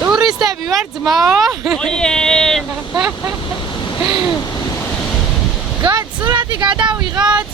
ტურისტები ვარ ძმა. ოიე. გად სურათი გადავიღოთ.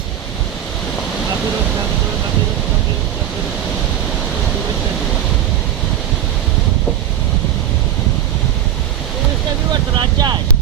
ტურისტები ვარ რაჭაში.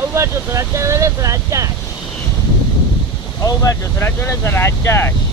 აუბაჭოს რაჭაველებს რაჭაში. აუბაჭოს რაჭაველებს რაჭაში.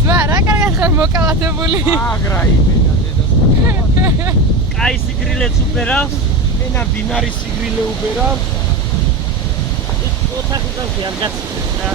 ძმა რა კარგად ხარ მოკალათებული. აგრა იმენა დედას. კაი სიგრილეც უბერავს. მენა დინარი სიგრილე უბერავს. ოთახი გავხი არ გაცილდეს რა.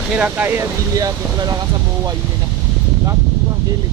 ახერა კაია დილია ყველა რაღაცა მოვა იმენა. გაფუა გელი.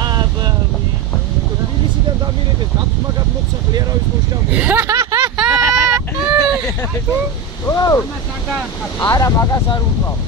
აბა თბილისიდან დამირეკეს დათმაგად მოხსახლი არავის მოშავ. არა მაგას არ უყავ.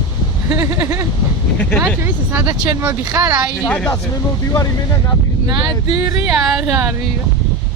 ბაჭო ისე სადაც შენ მოდიხარ აი. სადაც მე მოდივარ იმენა ნადირი. ნადირი არ არის.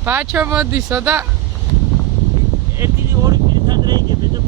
ბაჭო მოდისო და ერთი ორი პირთან რეიგები და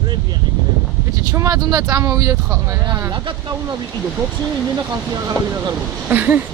ხრებიან ეგრევე. ბიჭი ჩუმად უნდა წამოვიდეთ ხოლმე რა. ლაგატკა უნდა ვიყიდო ბოქსი იმენა ხალხი აღარავინ აღარ მოდის.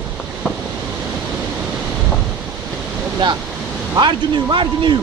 და მარჯვნივ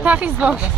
ოთახის ბავშვი.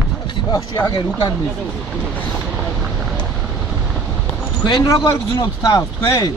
ოთახის ბავშვი აგერ უკან მიდის. თქვენ როგორ გძნობთ თავს, თქვენ?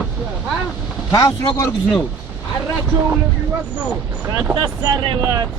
თავს როგორ გძნობთ? არაჩოულები ვაზნო. გადასარევად.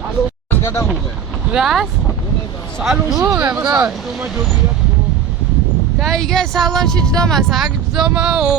სალონს გადავუღე. რას? სალონში ჯდომა ჯობია. გაიგე სალონში ჯდომას აქ ჯდომაო.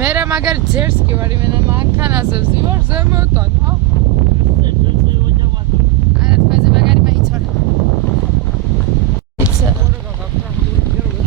მერე მაგარ ძერს კი ვარ იმენა მანქანაზე ვზივარ ზემოდან. არა თქვენზე მაგარი მაიცვარ. იცი.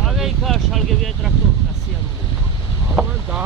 აგეიქა შალგებია ტრაქტორი ასიანული. ამან და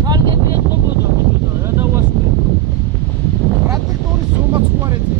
შალგებია თქობოდა ბიჭო რა დავასწრე. ტრაქტორის ზომაც უარეზე.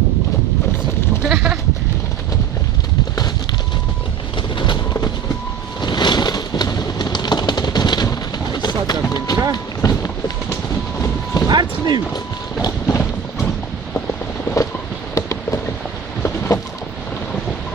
მარცხნივ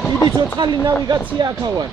დიდი ცოცხალი ნავიგაცია აქავარ.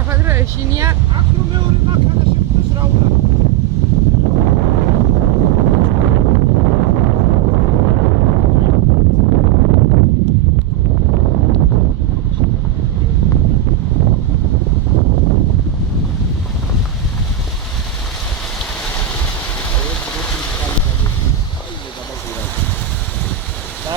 სწრაფად რა ეშინია. აქ რომ მეორე მანქანა შეფუთოს რა უნდა.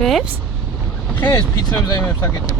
Reps? ხეს ფიცრებს და იმებს აკეთებ.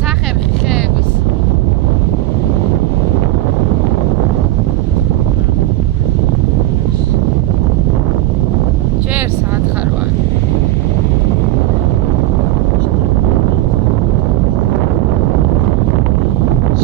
სახერხი ხეების. ჯერ საათხარვანი.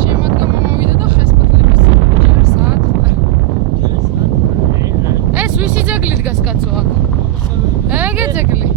შემოდგომა მოვიდა და ხესპატლების ჯერ საათხარვანი. ვისი ძეგლი დგას კაცო აქ? ეგე ძეგლი.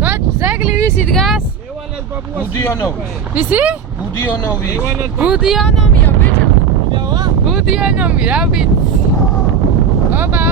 კაც ძეგლი ვისი დგას? ლევანეს ბაბუას. ბუდიონოვი. ვისი? ბუდიონოვი. ბუდიონოვია ბიჭო. ბუდიონოვი რა ვიცი. ობა.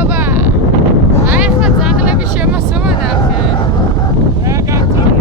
აი ხა ძაღლების შემოსვა ნახე. რა გაწევი?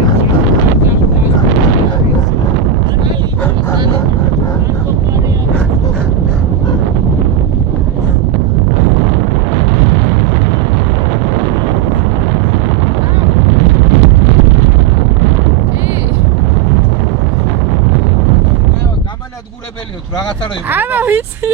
რაღაცა რო იყო. აბა ვიცი.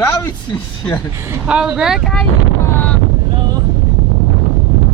რა ვიცი ისე არის. აუ გეკაიფა.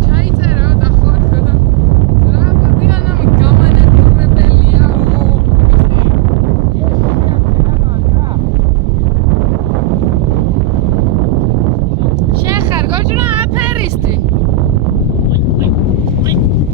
ჩაიწერო და ხოთქო და რა ბუდიანამი გამანადგურებელია. შეხარ გოჯრა აფერისტი.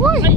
უი.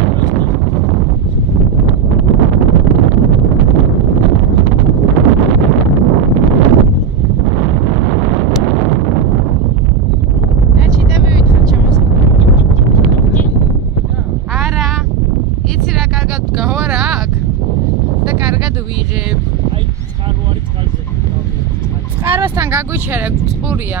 წყაროსთან გაგვიჩერებ წყურია.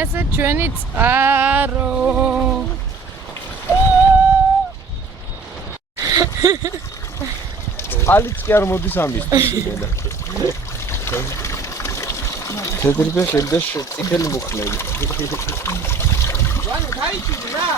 ესე ჩვენი წყარო. ალიც კი არ მოდის ამის. თეთრბე შევდა წიფელი მუხლები. ვანო გაიჭიდე რა.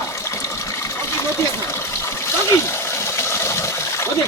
მოდი.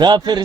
რა ფერი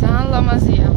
ძალიან ლამაზია.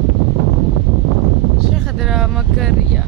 შეხედე რა მაგარია.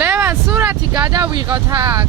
ლევან, სურათი გადავიღოთ აქ.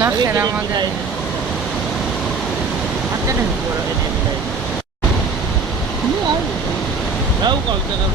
ნახე რა მაგარი. რა უყავთ და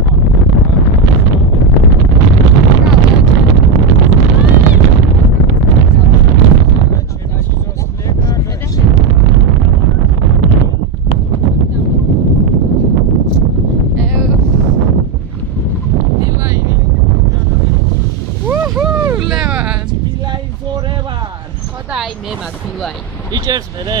იჭერს მე რე?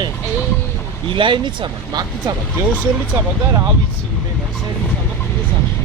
ილაინიც ამა, მაგიც ამა, გეოსელიც ამა და რა ვიცი, მე სერვიც ამა კიდე სახში.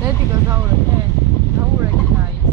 დედიკო დაურეკე. დაურეკე ის.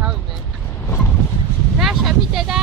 რავი მე. რა შეფიდე და?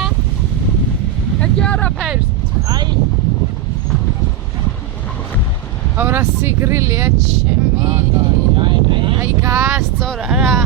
გაგი არაფერს. აი. ავრა სიგრილია ჩემი. აი გასწორა რა.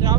რა